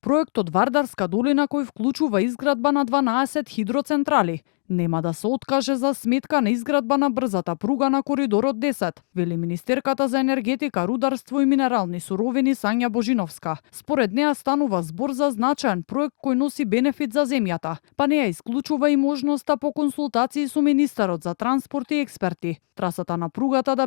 Проектот Вардарска долина кој вклучува изградба на 12 хидроцентрали нема да се откаже за сметка на изградба на брзата пруга на коридорот 10, вели министерката за енергетика, рударство и минерални суровини Сања Божиновска. Според неа станува збор за значаен проект кој носи бенефит за земјата, па не ја исклучува и можноста по консултации со министерот за транспорт и експерти трасата на пругата да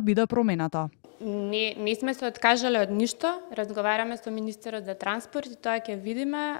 биде промената. Не сме се откажале од ништо, разговараме со министерот за транспорт и тоа ќе видиме.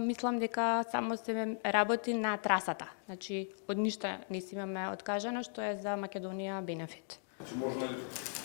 Мислам дека само се работи на трасата. Значи, од ништо не си имаме откажано, што е за Македонија бенефит. Значи, можно ли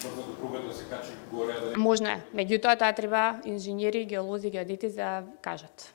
брзата пруга да се качи горе? Можно е, меѓутоа тоа треба инженери, геолози, геодети да кажат.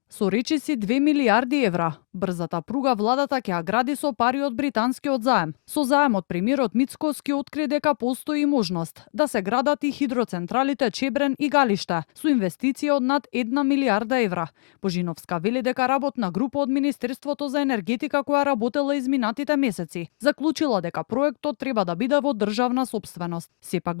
Со речиси 2 милиарди евра, брзата пруга владата ќе ја гради со пари од британскиот заем. Со заемот премиерот Мицкоски откри дека постои можност да се градат и хидроцентралите Чебрен и Галиште со инвестиција од над 1 милиарда евра. Божиновска вели дека работна група од Министерството за енергетика која работела изминатите месеци заклучила дека проектот треба да биде во државна сопственост. Сепак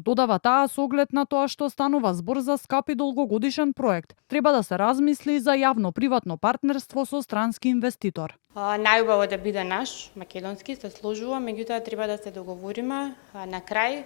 додава таа со оглед на тоа што станува збор за скап и долгогодишен проект, треба да се размисли за јавно-приватно партнерство со странски инвеститор. Најубаво да биде наш, македонски, се сложува, меѓутоа треба да се договориме на крај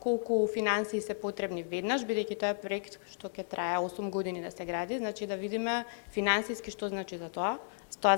колку финансии се потребни веднаш, бидејќи тоа е проект што ќе трае 8 години да се гради, значи да видиме финансиски што значи за тоа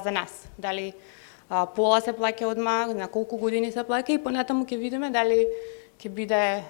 за нас. Дали пола се плаќа одма, на колку години се плаќа и понатаму ќе видиме дали ќе биде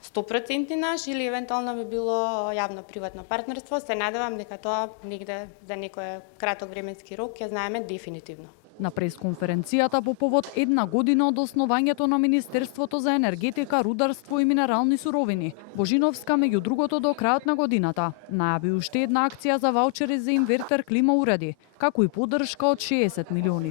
100% наш или евентуално би било јавно-приватно партнерство. Се надевам дека тоа негде за некој краток временски рок ќе знаеме дефинитивно. На пресконференцијата по повод 1 година од основањето на Министерството за енергетика, рударство и минерални суровини, Божиновска меѓу другото до крајот на годината најави уште една акција за ваучери за инвертер клима уреди, како и поддршка од 60 милиони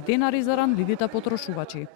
денари за ранливите потрошувачи.